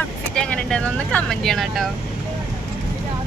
Outfit എങ്ങനെ ഉണ്ടെന്നൊന്ന് comment ചെയ്യണം കേട്ടോ.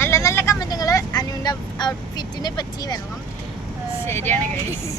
നല്ല നല്ല കമന്റുകൾ അനുവിന്റെ ഔട്ട്ഫിറ്റിനെ പറ്റി വരണം. ശരിയാണ് ഗൈസ്.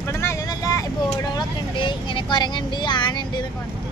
ഇവിടെ നല്ല നല്ല ബോർഡുകളൊക്കെ ഉണ്ട്, ഇങ്ങനെ കുരങ്ങുണ്ട്, ആനുണ്ട് എന്നൊക്കെ പറഞ്ഞിട്ട്.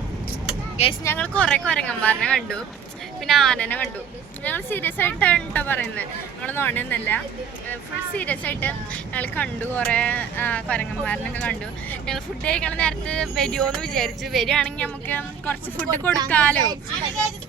ഗൈസ് ഞങ്ങൾ കുറെ കുരങ്ങന്മാരനെ കണ്ടു, പിന്നെ ആനനെ കണ്ടു. ഞങ്ങൾ സീരിയസ് ആയിട്ടാണ് കേട്ടോ പറയുന്നത്, ഞങ്ങൾ നോണയൊന്നല്ല, ഫുൾ സീരിയസ് ആയിട്ട് ഞങ്ങൾ കണ്ടു. കുറേ കുരങ്ങന്മാരനൊക്കെ കണ്ടു. ഞങ്ങൾ ഫുഡ് കഴിക്കണ നേരത്ത് വരുമോ എന്ന് വിചാരിച്ചു. വരികയാണെങ്കിൽ നമുക്ക് കുറച്ച് ഫുഡ് കൊടുക്കാമല്ലോ.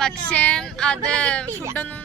പക്ഷേ അത് ഫുഡൊന്നും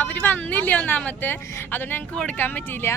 അവർ വന്നില്ല ഒന്നാമത്തെ, അതുകൊണ്ട് ഞങ്ങൾക്ക് കൊടുക്കാൻ പറ്റിയില്ല.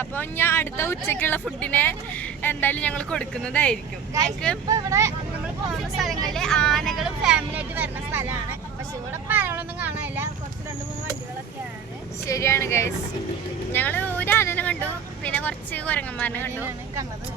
അപ്പൊ ഞാൻ അടുത്ത ഉച്ചക്കുള്ള ഫുഡിനെ എന്തായാലും ഞങ്ങൾ കൊടുക്കുന്നതായിരിക്കും. ഇപ്പൊ ഇവിടെ നമ്മൾ പോകുന്ന സ്ഥലങ്ങളില് ആനകളും ഫാമിലി ആയിട്ട് വരുന്ന സ്ഥലമാണ്. പക്ഷെ ഇവിടെ ആനകളൊന്നും കാണാനില്ല, കുറച്ച് 2-3 വണ്ടികളൊക്കെയാണ്. ശരിയാണ് ഗൈസ്. ഞങ്ങള് ഒരു ആനനെ കണ്ടു, പിന്നെ കുറച്ച് കുരങ്ങന്മാരനെ കണ്ടു.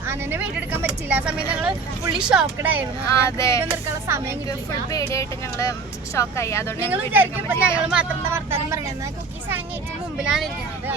ആനനെ വീഡിയോ എടുക്കാൻ പറ്റില്ല, ആ സമയം ഞങ്ങള് ഫുള്ളി ഷോക്കഡ് ആയിരുന്നു. അതെ, നിർക്കാനുള്ള സമയം ഫുൾ പേടിയായിട്ട് ഞങ്ങള് ഷോക്കായി. അതുകൊണ്ട് ഞങ്ങൾ വിചാരിക്കുമ്പോ ഞങ്ങൾ മാത്രം വർത്താനം പറയുന്നത്, കുക്കീസ് ആണെങ്കിൽ ഏറ്റവും മുമ്പിലാണ് ഇരിക്കുന്നത്.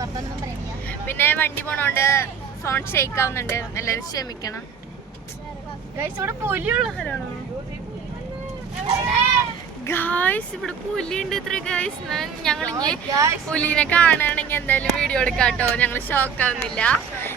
വർത്താനം പറയുന്നില്ല. പിന്നെ വണ്ടി പോണോണ്ട് ഫോൺ ഷേക്ക് ആവുന്നുണ്ട്, എല്ലാവരും ക്ഷമിക്കണം. ഗൈസ് ഇവിടെ പുലിയുള്ള സ്ഥലമാണോ? ഗായ്സ് ഇവിടെ പുലിയുണ്ട് ഇത്ര ഗായ്സ്. ഞങ്ങൾ ഇനി പുലിനെ കാണുകയാണെങ്കിൽ എന്തായാലും വീഡിയോ എടുക്കാം കേട്ടോ. ഞങ്ങൾ ഷോക്കാവുന്നില്ല,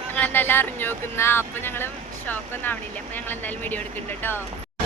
ഞങ്ങൾ എന്തായാലും അറിഞ്ഞു നോക്കുന്ന. അപ്പൊ ഞങ്ങൾ ഷോക്കൊന്നും ആവണില്ല, അപ്പൊ ഞങ്ങൾ എന്തായാലും വീഡിയോ എടുക്കുന്നുണ്ട് കേട്ടോ.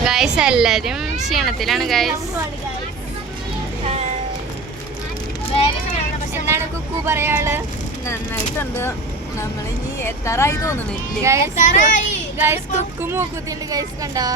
ഗായ്സ് എല്ലാരും ക്ഷീണത്തിലാണ് ഗായ്സ്. എന്താണ് കുക്കു പറയാള്? നന്നായിട്ടുണ്ട്, നമ്മളിനി എത്താറായി തോന്നുന്നില്ല. ഗായ്സ് കുക്കു മൂക്കുത്തിണ്ട് ഗായ്സ്, കണ്ടോ?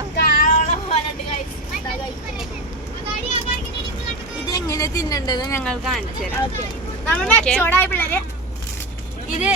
ഇതെങ്ങനെ തിന്നണ്ടെന്ന് ഞങ്ങൾ കാണിച്ചു തരാം.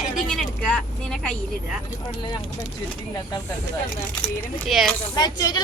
ഇതിങ്ങനെ എടുക്കുക, ഇങ്ങനെ കയ്യിലിടുക.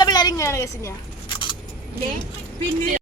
പിള്ളേർ ഇങ്ങനെയാണ് കേസ്. പിന്നെ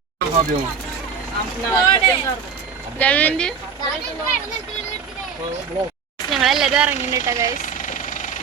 ഞങ്ങളെല്ലാരും ഇറങ്ങിട്ടോ ഗൈസ്.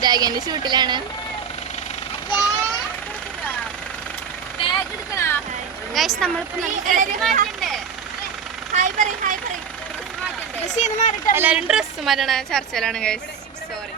ജാഗന്റെ ഷൂട്ടിലാണ്. എല്ലാരും ഡ്രസ് മാറ്റണ ചർച്ചയിലാണ് ഗൈസ്. സോറി.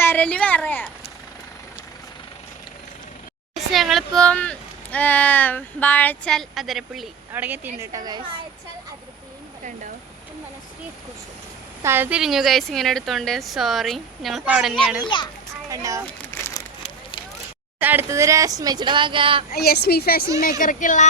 വരല് വേറെയാ. ഞങ്ങളിപ്പം വാഴച്ചാൽ അതിരപ്പള്ളി അവിടെ എത്തിയിട്ടുണ്ട് കേട്ടോ ഗൈസ്. കണ്ടോ? തല തിരിഞ്ഞു ഗൈസ് ഇങ്ങനെ എടുത്തോണ്ട്. സോറി, ഞങ്ങളിപ്പോ അവിടെ തന്നെയാണ്. കണ്ടോ? അടുത്തത് രശ്മിയുടെ വക യസ്മി ഫാഷൻ മേക്കർക്കുള്ള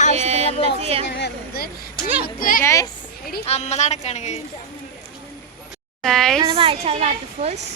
അമ്മ നടക്കാണ് വാട്ടർഫോൾസ്.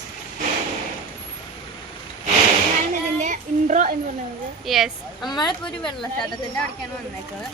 ഇതിന്റെ ഇൻട്രോ എന്ന് പറയുന്നത്. യെസ്, നമ്മളിപ്പോ ഒരു വെള്ളച്ചാട്ടത്തിന്റെ അവിടേക്കാണ് വന്നേക്കുന്നത്.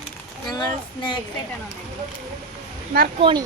ഞങ്ങൾ സ്നാക്സ് ആയിട്ടാണ് വന്നേക്കുന്നത്. മർക്കോണി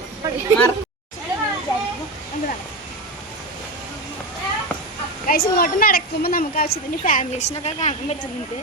കഴിച്ച് ഇങ്ങോട്ട് നടക്കുമ്പോൾ നമുക്ക് ആവശ്യത്തിന് ഫാമിലീസിനൊക്കെ കാണാൻ പറ്റുന്നുണ്ട്.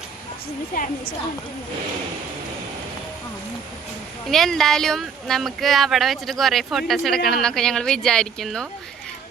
ഇനി എന്തായാലും നമുക്ക് അവിടെ വെച്ചിട്ട് കുറേ ഫോട്ടോസ് എടുക്കണം എന്നൊക്കെ ഞങ്ങൾ വിചാരിക്കുന്നു.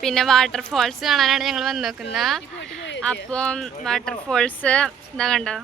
പിന്നെ വാട്ടർഫോൾസ് കാണാനാണ് ഞങ്ങൾ വന്ന് നോക്കുന്നത്. അപ്പം വാട്ടർഫോൾസ് ഇതാ കണ്ടോ,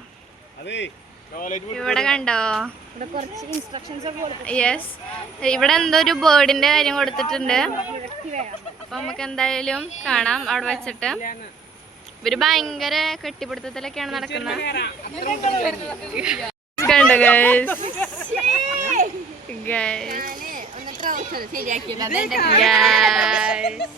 ഇവിടെ കണ്ടോ? യെസ്, ഇവിടെ എന്തോ ഒരു ബേർഡിന്റെ കാര്യം കൊടുത്തിട്ടുണ്ട്. അപ്പൊ നമുക്ക് എന്തായാലും കാണാം അവിടെ വെച്ചിട്ട്. ഇവര് ഭയങ്കര കെട്ടിപ്പിടുത്തത്തിലൊക്കെയാണ് നടക്കുന്നത്. കണ്ടോ ഗൈസ്?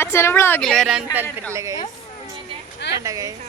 അച്ഛന് വ്ളോഗിൽ വരാൻ താല്പര്യമില്ല ഗൈസ്. കണ്ടോ guys?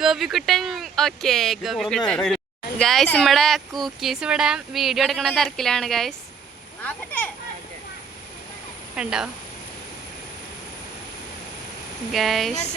Gopikuttan. Okay Gopikuttan. Guys ഇവിടെ കുക്കീസ് ഇവിടെ വീഡിയോ എടുക്കണ തിരക്കിലാണ് ഗൈസ്. കണ്ടോ ഗൈസ്?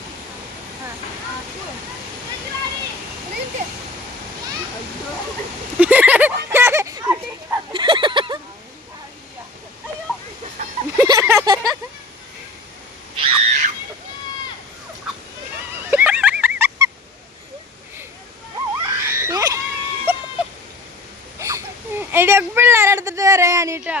എടി പിള്ളേരെടുത്തിട്ട് വരാ ഞാനീട്ടാ.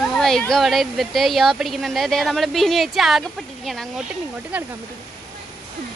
നമ്മ വൈകി അവിടെ ഇരുന്നിട്ട് പിടിക്കുന്നുണ്ട്. അതേ നമ്മളെ ബിനി വെച്ച് ആകെപ്പെട്ടിരിക്കുകയാണ്. അങ്ങോട്ടും ഇങ്ങോട്ടും കിടക്കാൻ പറ്റില്ല.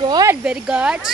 God very God.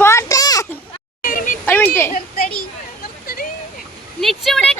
പോട്ടെ ഒരു മിനിറ്റ് നിച്ചിവിടെ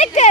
നിക്ക്.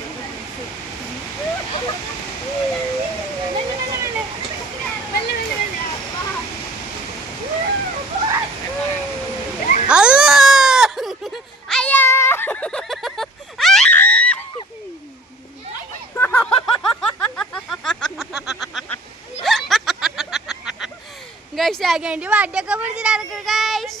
ഗൈസ് ആകേണ്ടി വാട്ടിയൊക്കെ പിടിച്ചിട്ട് നടക്കുക ഗൈസ്.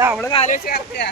അത് അവള് കാല് വെച്ച് കറക്കുക.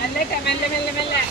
മെല്ലെ മെല്ലെ മെല്ലെ മെല്ലെ.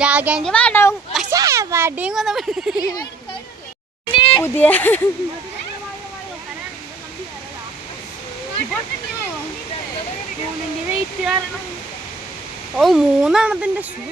രാഗേന്റെ പാടവും പക്ഷേ വടിയും കൊന്നും പുതിയ ഓ 3 എണ്ണത്തിന്റെ ഷൂ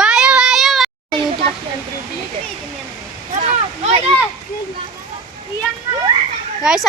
വായോ വായോ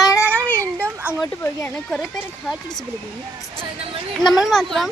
അങ്ങനെ ഞങ്ങൾ വീണ്ടും അങ്ങോട്ട് പോവുകയാണ്. കുറെ പേര് ഘാട്ടിടിച്ച് പിടിക്കുന്നു. നമ്മൾ മാത്രം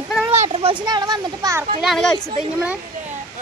ഇപ്പൊ നമ്മൾ വാട്ടർഫോൾസിന്റെ അവിടെ വന്നിട്ട് പാർക്കിലാണ് കളിച്ചത്. നമ്മള്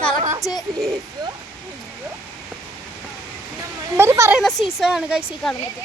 കറക്റ്റ് ഇവര് പറയുന്ന സീസൺ ആണ് കഴിച്ച് കാണുന്നത്.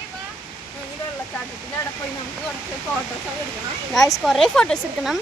കൊറേ ഫോട്ടോസ് എടുക്കണം.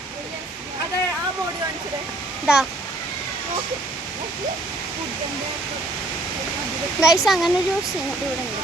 ഗൈസ് അങ്ങനെ ഒരു സീനറി ഇവിടെ ഉണ്ട്.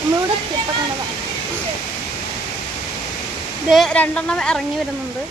നമ്മളിവിടെ എത്തിയപ്പോഴാണ് ഇത് 2 എണ്ണം ഇറങ്ങി വരുന്നുണ്ട്.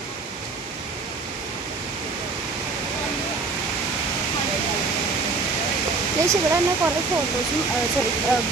ഗൈസ് ഇവിടെ തന്നെ കുറേ ഫോട്ടോസും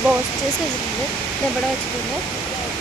പോസ്റ്റേഴ്സ് വെച്ചിട്ടുണ്ട്. ഇതെവിടെ വെച്ചിട്ടുണ്ട്.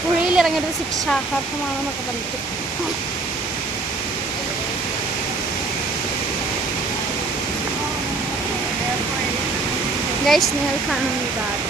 പുഴയിൽ ഇറങ്ങിയത് ശിക്ഷാർഹമാണെന്നൊക്കെ പറഞ്ഞിട്ട് ഗൈസ് നിങ്ങൾ കാണുന്നതാണ്.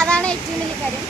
അതാണ് ഏറ്റവും വലിയ കാര്യം.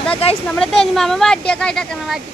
അതാ ഗൈസ് നമ്മുടെ തെനിമാമ വാട്ടിയൊക്കെ ആയിട്ടാക്കണം. വാട്ടി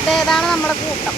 ഇതേതാണ് നമ്മുടെ കൂട്ടം.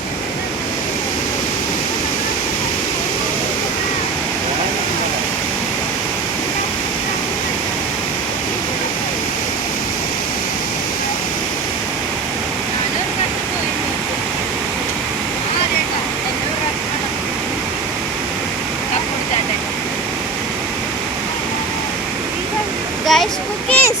Guys, cookies.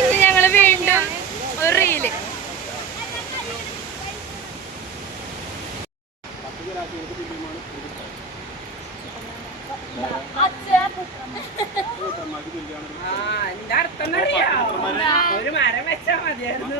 ഇന്ന് ഞങ്ങള് വീണ്ടും ഒരു റീല് എന്റെ അർത്ഥം ഒരു മരം വെച്ചാ മതിയായിരുന്നു.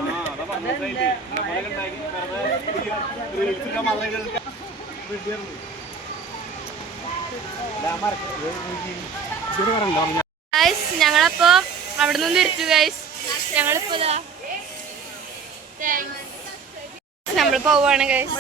ഞങ്ങളപ്പോ അവിടെ നിന്ന് തിരിച്ചു ഗൈസ്. ഞങ്ങളിപ്പോ നമ്മൾ പോവാണ് ഗൈസ്.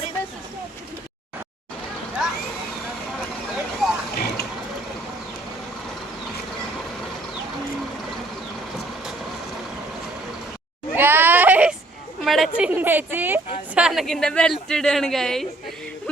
ഗൈസ് നമ്മുടെ ഇവിടെ ചിന്നേച്ചി ഷാനക്കിന്റെ ബെൽറ്റ് ഇടുകയാണ് ഗൈസ്.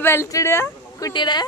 ബെൽറ്റ് ഇടുക കുട്ടിയുടെ.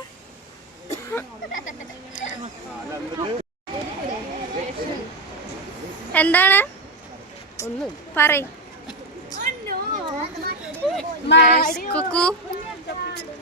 എന്താണ് പറയ് കുക്കു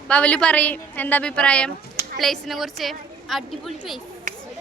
ബവലു പറയ് എന്താ അഭിപ്രായം പ്ലേസിനെ കുറിച്ച്? അടിപൊളി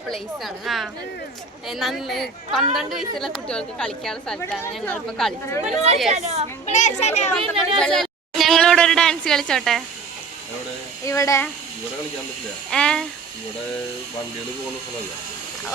പ്ലേസ് ആണ്. ആ 12 വയസ്സുള്ള കുട്ടികൾക്ക് കളിക്കാനുള്ള സ്ഥലത്താണ് ഞങ്ങളിപ്പോ കളിച്ചത്. ഞങ്ങളിവിടെ ഒരു ഡാൻസ് കളിച്ചോട്ടെ ഇവിടെ.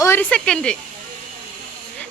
ഒരു സെക്കൻഡ്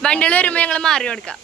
വണ്ടികൾ വരുമ്പോ ഞങ്ങൾ മാറി കൊടുക്കാം.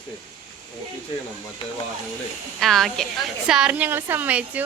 ആ ഓക്കെ സാർ ഞങ്ങൾ സമ്മതിച്ചു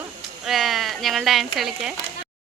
ഞങ്ങൾ ഡാൻസ് കളിക്കാൻ.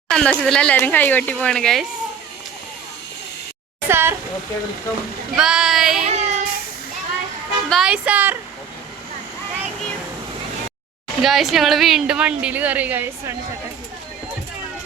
സന്തോഷത്തിൽ എല്ലാരും കൈകൊട്ടി പോവാണ് guys. Sir bye bye sir. Guys ഞങ്ങൾ വീണ്ടും വണ്ടിയിൽ കയറി ഗൈസ്.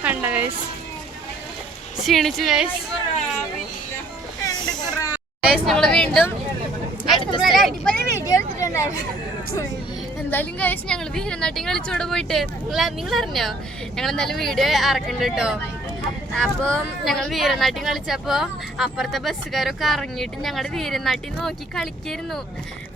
കണ്ട ഗൈസ് ക്ഷീണിച്ചു ഗൈസ്. ഞങ്ങള് വീണ്ടും എന്തായാലും ഗൈസ് ഞങ്ങൾ വീരനാട്യം കളിച്ചോടെ പോയിട്ട് നിങ്ങൾ അറിഞ്ഞോ? ഞങ്ങൾ എന്തായാലും വീഡിയോ ഇറക്കണ്ട കേട്ടോ. അപ്പം ഞങ്ങൾ വീരനാട്യം കളിച്ചപ്പോൾ അപ്പുറത്തെ ബസ്സുകാരൊക്കെ ഇറങ്ങിയിട്ട് ഞങ്ങളുടെ വീരനാട്യം നോക്കി കളിക്കായിരുന്നു.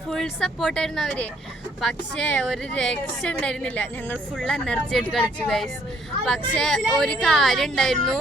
ഫുൾ സപ്പോർട്ടായിരുന്നു അവര്. പക്ഷേ ഒരു രക്ഷ ഉണ്ടായിരുന്നില്ല. ഞങ്ങൾ ഫുൾ എനർജി ആയിട്ട് കളിച്ചു ഗൈസ്. പക്ഷെ ഒരു കാര്യം ഉണ്ടായിരുന്നു,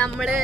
നമ്മള്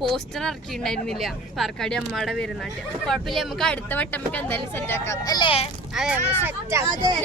പോസ്റ്റർ ഇറക്കിയിട്ടുണ്ടായിരുന്നില്ല പാർക്കാടി അമ്മയുടെ വീരനാട്യം. കുഴപ്പമില്ല, നമുക്ക് അടുത്ത വട്ടം നമുക്ക് എന്തായാലും സെറ്റാക്കാം അല്ലേ?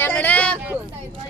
ഞങ്ങള്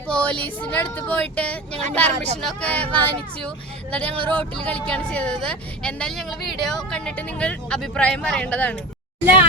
പോലീസിന്റെ അടുത്ത് പോയിട്ട് ഞങ്ങൾ പെർമിഷനൊക്കെ വാങ്ങിച്ചു. എന്നിട്ട് ഞങ്ങൾ റോട്ടിൽ കളിക്കുകയാണ് ചെയ്തത്. എന്തായാലും ഞങ്ങൾ വീഡിയോ കണ്ടിട്ട് നിങ്ങൾ അഭിപ്രായം പറയേണ്ടതാണ്.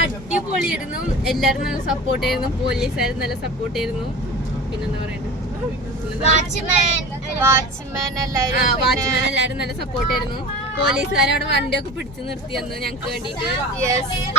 അടിപൊളിയായിരുന്നു. എല്ലാരും നല്ല സപ്പോർട്ട് ആയിരുന്നു. പോലീസുകാരും നല്ല സപ്പോർട്ട് ആയിരുന്നു. പിന്നെന്താ പറയണ്ടത്, വാച്ച്മാൻ എല്ലാരും നല്ല സപ്പോർട്ട് ആയിരുന്നു. പോലീസുകാരവിടെ വണ്ടിയൊക്കെ പിടിച്ചു നിർത്തിയെന്ന് ഞങ്ങൾക്ക് വേണ്ടിട്ട്.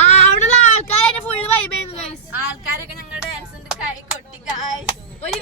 അവിടെയുള്ള ആൾക്കാരെ ഫുള്ള് വൈബായിരുന്നു. ആൾക്കാരൊക്കെ ഞങ്ങളുടെ ഡാൻസ് ഉണ്ട് കൈ കൊട്ടി ഗൈസ്. ഒരു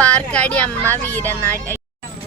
പാർക്കാടി അമ്മ വീരനാട്യം.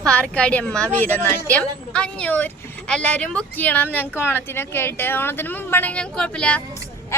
പാർക്കാടി അമ്മ വീരനാട്യം 500. എല്ലാരും ബുക്ക് ചെയ്യണം. ഞങ്ങൾക്ക് ഓണത്തിനൊക്കെ ആയിട്ട്. ഓണത്തിന് മുമ്പാണെങ്കിൽ ഞങ്ങൾക്ക് കുഴപ്പമില്ല,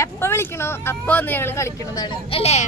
എപ്പോ വിളിക്കണോ അപ്പൊ ഒന്ന് ഞങ്ങൾ കളിക്കുന്നതാണ് അല്ലേ?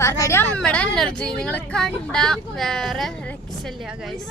പാർക്കാടി അമ്മയുടെ എനർജി നിങ്ങൾ കണ്ട വേറെ രക്ഷയില്ല ഗൈസ്.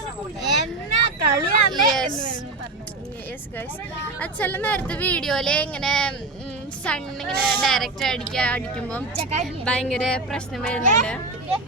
ചില നേരത്തെ വീഡിയോയില് ഇങ്ങനെ സണ്ണിങ്ങനെ ഡയറക്റ്റ് അടിക്കുമ്പം ഭയങ്കര പ്രശ്നം വരുന്നുണ്ട്.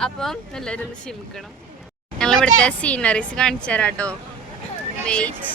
അപ്പം എല്ലാവരും ഒന്ന് ക്ഷമിക്കണം. ഞങ്ങൾ ഇവിടുത്തെ സീനറീസ് കാണിച്ചു തരാട്ടോ. വെയിറ്റ്.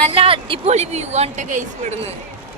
നല്ല അടിപൊളി വ്യൂ ആണ് ഗൈസ് ഇവിടുന്ന്.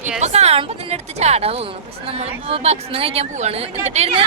ഇപ്പൊ കാണുമ്പോ തന്നെ അടുത്ത് ചാടാൻ തോന്നുന്നു. പക്ഷെ നമ്മളിപ്പോ ഭക്ഷണം കഴിക്കാൻ പോവാണ്. എന്നിട്ടായിരുന്നു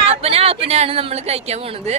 അപ്പനാണ് നമ്മൾ കഴിക്കാൻ പോണത്.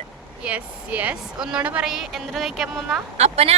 യെസ് ഒന്നുകൂടെ പറയ്, എന്തിനാ കഴിക്കാൻ പോന്ന? അപ്പന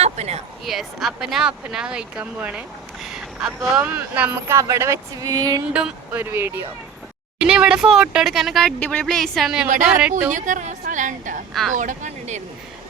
യെസ് അപ്പന കഴിക്കാൻ പോവാണ്. അപ്പം നമുക്ക് അവിടെ വെച്ച് വീണ്ടും ഒരു വീഡിയോ. പിന്നെ ഇവിടെ ഫോട്ടോ എടുക്കാനൊക്കെ അടിപൊളി പ്ലേസ് ആണ്.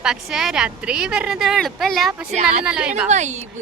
പക്ഷെ രാത്രി വരുന്നത് എളുപ്പമല്ല. പക്ഷെ നല്ല വൈബ്.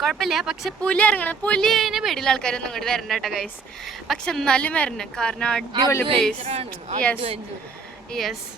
കുഴപ്പമില്ല. പക്ഷെ പുലി ഇറങ്ങണം. പുലിനെ പേടിയുള്ള ആൾക്കാരൊന്നും ഇങ്ങോട്ട് വരണ്ട കേട്ടോ ഗൈസ്. പക്ഷെ എന്നാലും വരണം, കാരണം അടിപൊളി പ്ലേസ്. യെസ്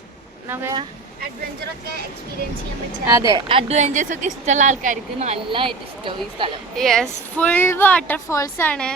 അതെ, അഡ്വഞ്ചേഴ്സ് ഒക്കെ ഇഷ്ടമുള്ള ആൾക്കാർക്ക് നല്ലതായിട്ട് ഇഷ്ടവും ഈ സ്ഥലം. യെസ് ഫുൾ വാട്ടർഫോൾസ് ആണ്.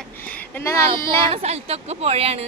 പിന്നെ നല്ല സ്ഥലത്തൊക്കെ പുഴയാണ്.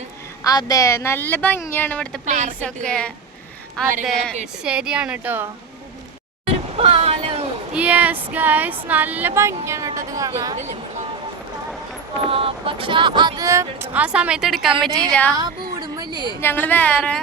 അതെ, നല്ല ഭംഗിയാണ് ഇവിടുത്തെ പ്ലേസ് ഒക്കെ. അതെ ശരിയാണ് കേട്ടോ. യെസ് ഗൈസ് നല്ല ഭംഗിയാണ് കേട്ടോ ഇത് കാണാൻ. പക്ഷെ അത് ആ സമയത്ത് എടുക്കാൻ പറ്റിയില്ല. ഞങ്ങള് വേറെ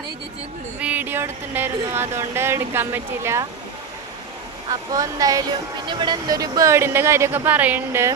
വീഡിയോ എടുത്തിട്ടുണ്ടായിരുന്നു, അതുകൊണ്ട് എടുക്കാൻ പറ്റില്ല. അപ്പോൾ എന്തായാലും പിന്നെ ഇവിടെ എന്തൊരു ബേർഡിന്റെ കാര്യമൊക്കെ പറയുന്നുണ്ട്.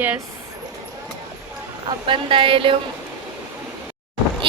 യെസ് അപ്പൊ എന്തായാലും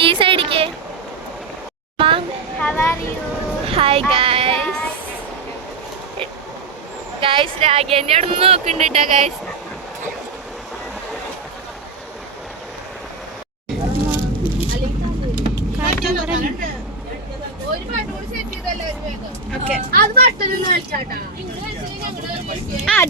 ഈ സൈഡിക്ക് ഹായ് ഗൈസ് രാഗേന്റെ അവിടെ നിന്ന് നോക്കുന്നുണ്ട് കേട്ടോ ഗൈസ്.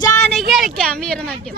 ജാനകി കളിക്കാം. വീരനാട്യം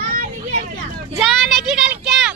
ജാനകി കളിക്കാം.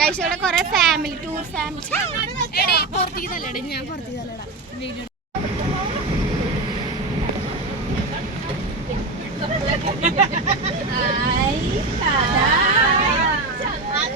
ഇവിടെ കൊറേ ഫാമിലി ടൂർ ഫാമിലി. ഞാൻ പുറത്തേക്ക് തല്ലട വീഡിയോ.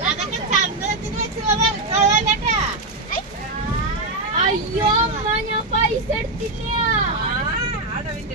അതൊക്കെ ചന്ദ്രത്തിന് വെച്ച് കൊള്ളാലട്ടാ. അയ്യോ അമ്മ ഞാൻ പൈസ എടുത്തില്ല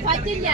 പറ്റില്ല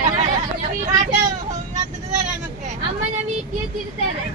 വന്നിട്ട് തരാനൊക്കെ. അമ്മ ഞാൻ വീട്ടിൽ എത്തിയിട്ട് തരാം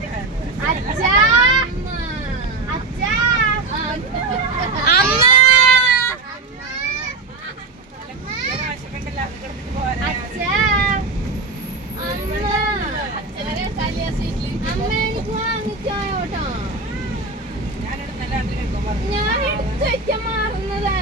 അച്ഛാ അച്ഛാ അമ്മ അച്ഛാ അമ്മ എനിക്ക് വാങ്ങിച്ചോട്ടോ ഞാൻ എടുത്തു വെക്കാൻ മാറുന്നതാ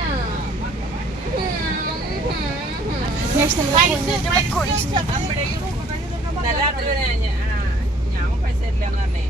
ഞാൻ പൈസ ഇല്ലെന്ന് പറഞ്ഞേ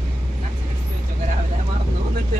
രാവിലെ മറന്നു വന്നിട്ട്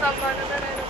സമ്മാനം തരാനും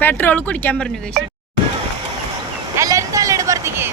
പെട്രോൾ കുടിക്കാൻ പറഞ്ഞു കഴിച്ചു. എല്ലാരും തലയുടെ പുറത്തേക്ക്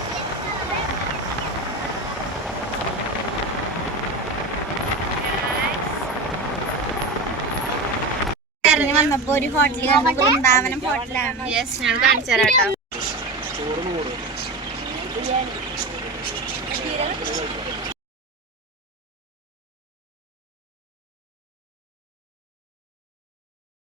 ഇറങ്ങി വന്നപ്പോ ഒരു ഹോട്ടലിൽ വൃന്ദാവനം ഹോട്ടലാണ്. യെസ് ഞാൻ കാണിച്ചു തരാം കേട്ടോ.